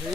এই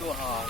তো হাত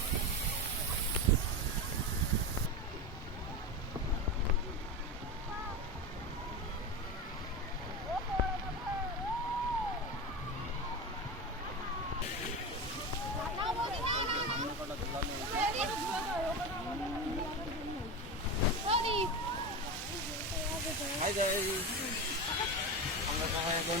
আমরা সবাই এখন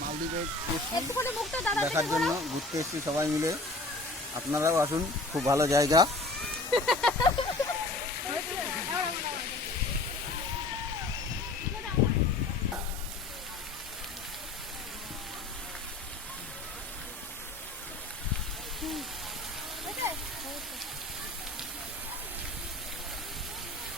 মালদ্বীপে দেখার জন্য ঘুরতে এসেছি সবাই মিলে। আপনারাও আসুন, খুব ভালো জায়গা।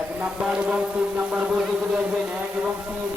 এক নাম্বার এবং 3 নাম্বার বলতে চলে আসবেন, 1 এবং 3।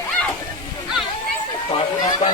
5 নাম্বার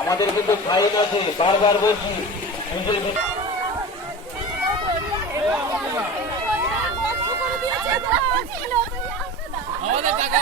আমাদের কিন্তু ফাইন আছে, বারবার বলছি। আমাদের টাকা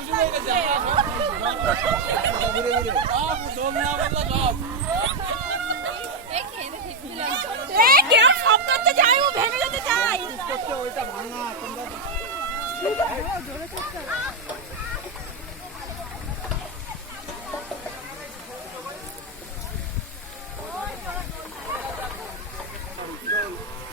উঠে গেছে।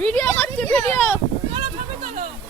ভিডিও করছি ভিডিও।